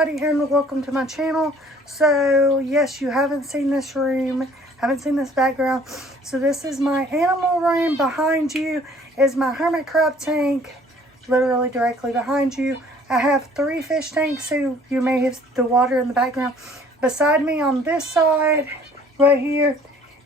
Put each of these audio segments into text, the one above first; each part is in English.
everybody and welcome to my channel. So yes, you haven't seen this room, haven't seen this background. So this is my animal room. Behind you is my hermit crab tank, literally directly behind you. I have 3 fish tanks, so you may have the water in the background. Beside me on this side right here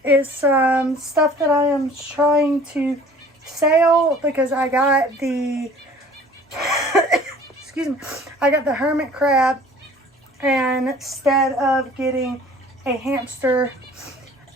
is some stuff that I am trying to sell because I got the excuse me, I got the hermit crab, and instead of getting a hamster,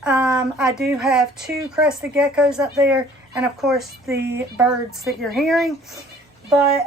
I do have 2 crested geckos up there, and of course the birds that you're hearing. But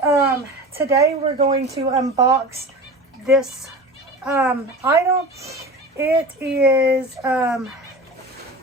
today we're going to unbox this item. It is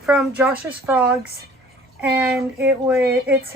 from Josh's Frogs, and it's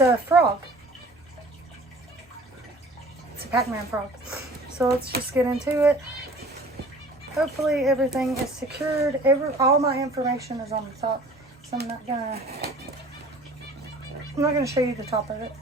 a frog. It's a Pac-Man frog. So let's just get into it. Hopefully everything is secured. All my information is on the top, so I'm not gonna show you the top of it.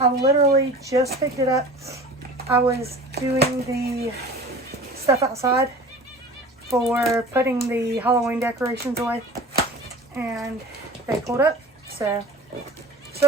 I literally just picked it up. I was doing the stuff outside for putting the Halloween decorations away, and they pulled up. So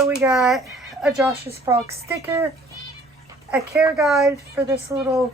we got a Josh's Frog sticker, a care guide for this little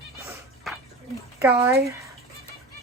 guy,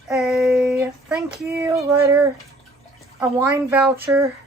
a thank you letter, a wine voucher,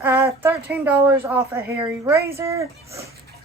$13 off a Harry razor,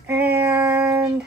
and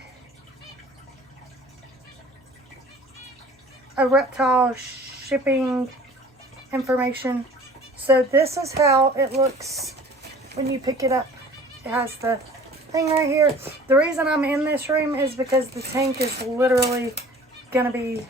a reptile shipping information. So this is how it looks when you pick it up. It has the thing right here. The reason I'm in this room is because the tank is literally gonna be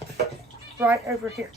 right over here.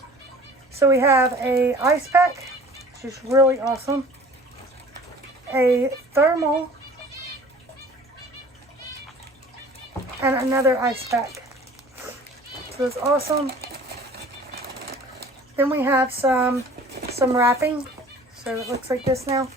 So we have a ice pack, which is really awesome, a thermal, and another ice pack. So it's awesome. Then we have some wrapping. So it looks like this now.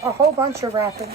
A whole bunch of wrapping.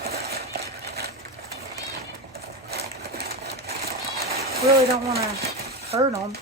Really don't want to hurt them.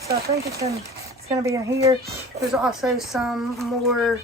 So I think it's going to be in here. There's also some more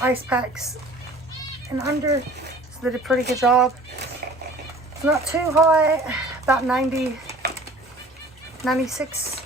ice packs and under. So they did a pretty good job. It's not too hot. About 90, 96.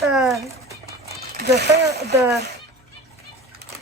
The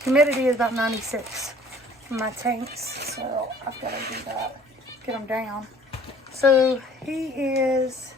humidity is about 96 in my tanks, so I've got to do that, get them down. So he's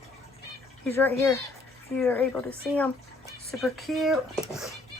right here, if you are able to see him. Super cute.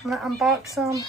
I'm gonna unbox him.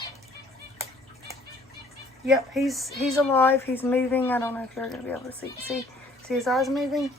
Yep, he's alive, he's moving. I don't know if you're gonna be able to see his eyes moving.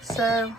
So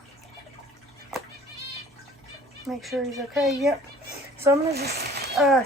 make sure he's okay. Yep. So I'm gonna just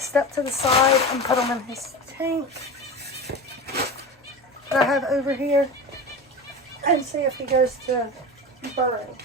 step to the side and put him in his tank that I have over here and see if he goes to burrow.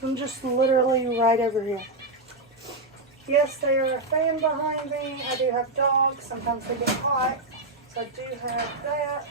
I'm just literally right over here. Yes, there are a fan behind me. I do have dogs. Sometimes they get hot, so I do have that.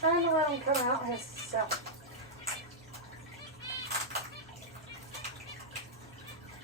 Trying to let him come out himself.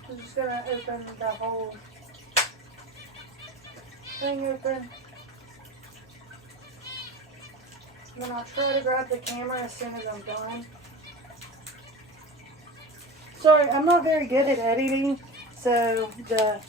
I'm just going to open the whole thing open. And then I'll try to grab the camera as soon as I'm done. Sorry, I'm not very good at editing, so the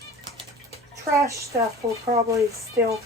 trash stuff will probably still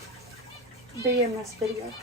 be in this video.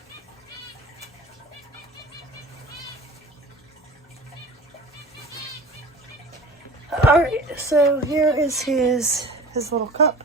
Alright, so here is his little cup,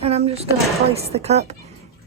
and I'm just going to place the cup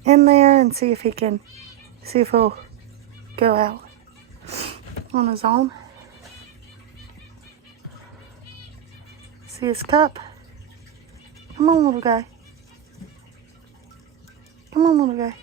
in there and see if he'll go out on his own. See his cup? Come on, little guy. Come on, little guy.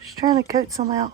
Just trying to coat some out.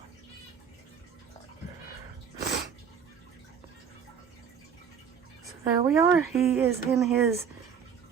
So there we are. He is in his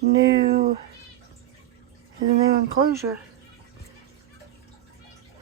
new enclosure.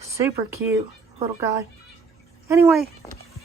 Super cute little guy. Anyway,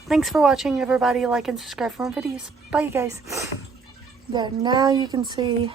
thanks for watching, everybody. Like and subscribe for more videos. Bye, you guys. There, now you can see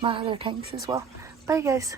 my other tanks as well. Bye, guys.